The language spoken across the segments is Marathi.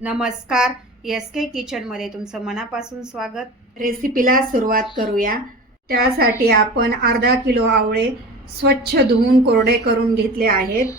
नमस्कार, SK किचनमध्ये तुमचं मनापासून स्वागत। रेसिपीला सुरुवात करूया। त्यासाठी आपण अर्धा किलो आवळे स्वच्छ धुवून कोरडे करून घेतले आहेत।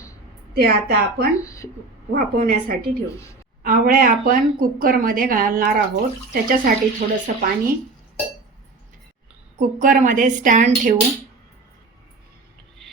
ते आता आपण वाफवण्यासाठी ठेवू। आवळे आपण कुकरमध्ये घालणार आहोत। त्याच्यासाठी थोडंसं पाणी, कुकरमध्ये स्टँड ठेवू।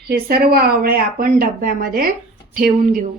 हे सर्व आवळे आपण डब्यामध्ये ठेवून घेऊ।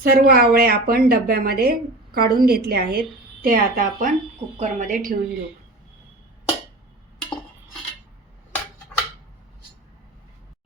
सर्व आवळे आपण डब्यामध्ये काढून घेतले आहेत। ते आता आपण कुकरमध्ये ठेवून घेऊ।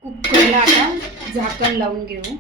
कुकरला आता झाकण लावून घेऊ।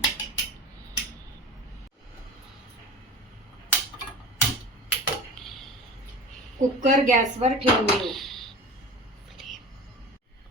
कुकर गॅसवर ठेवून घेऊ।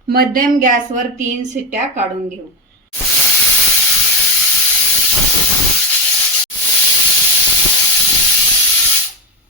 मध्यम गॅसवर 3 शिट्ट्या काढून घेऊ।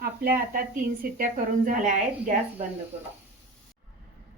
आपल्या आता 3 शिट्ट्या करून झाल्या आहेत। गॅस बंद करू।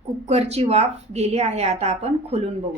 कुकरची वाफ गेली आहे। आता आपण खोलून बघू।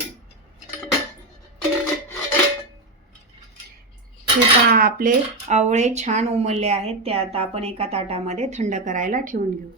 हे पहा, आपले आवळे छान उमलले आहेत। ते आता आपण एका ताटामध्ये थंड करायला ठेवून घेऊ।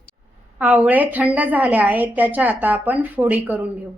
आवळे थंड झाले आहेत। त्याच्या आता आपण फोडी करून घेऊ।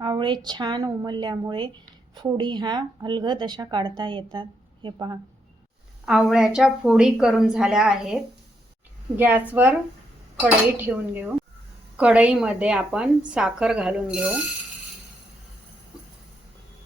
आवळे छान उमलल्यामुळे फोडी ह्या अलगद अशा काढता येतात। हे पहा, आवळ्याच्या फोडी करून झाल्या आहेत। गॅसवर कढई ठेवून घेऊ। कढईमध्ये आपण साखर घालून घेऊ।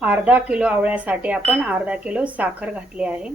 अर्धा किलो आवळ्यासाठी आपण अर्धा किलो साखर घातली आहे।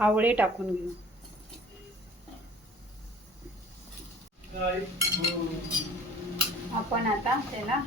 आवळे टाकून घेऊ। आपण आता त्याला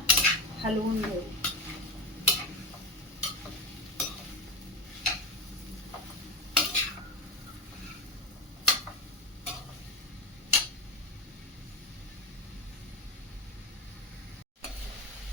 हलवून घेऊ।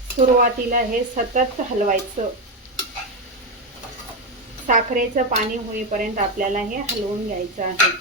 सुरुवातीला हे सतत हलवायचं। साखरेचं पाणी होईपर्यंत आपल्याला हे हलवून घ्यायचं आहे।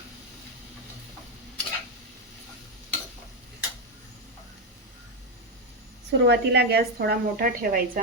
सुरुवातीला गॅस थोडा मोठा ठेवायचा।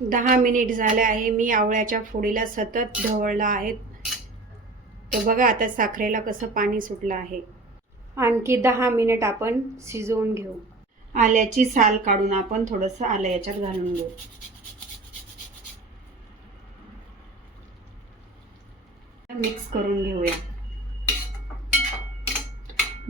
दहा मिनिट झाले आहे। मी आवळ्याच्या फोडीला सतत ढवळला आहे। तर बघा आता साखरेला कसं पाणी सुटलं आहे। आणखी 10 मिनिट आपण शिजवून घेऊ। आल्याची साल काढून आपण थोडंसं आलं याच्यात घालून घेऊ। मिक्स करून घेऊया।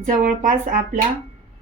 जवळपास आपला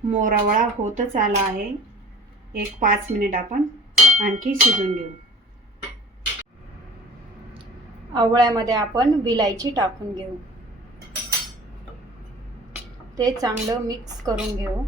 मोरावळा होतच आला आहे। एक 5 मिनिट आपण आणखी शिजवून घेऊ। आवळ्यामध्ये आपण विलायची टाकून घेऊ। ते चांगलं मिक्स करून घेऊ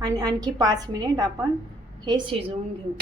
आणि आणखी 5 मिनिट आपण हे शिजवून घेऊ।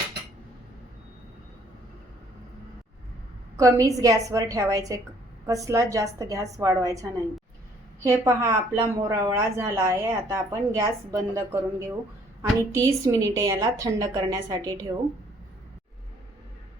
कमीच गॅसवर ठेवायचे, कसला जास्त गॅस वाढवायचा नाही। हे पहा, आपला मोरावळा झाला आहे। आता आपण गॅस बंद करून घेऊ आणि 30 मिनिटे याला थंड करण्यासाठी ठेवू।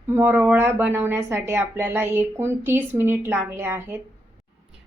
मोरावळा बनवण्यासाठी आपल्याला एकूण 30 मिनिट लागले आहेत।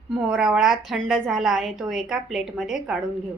मोरावळा थंड झाला आहे, तो एका प्लेटमध्ये काढून घेऊ।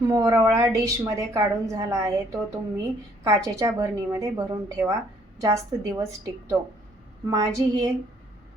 मोरावळा डिशमध्ये काढून झाला आहे, तो तुम्ही काचेच्या भरणीमध्ये भरून ठेवा, जास्त दिवस टिकतो। माझी ही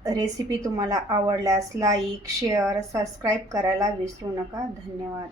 रेसिपी तुम्हाला आवडल्यास लाईक, शेअर, सबस्क्राईब करायला विसरू नका। धन्यवाद।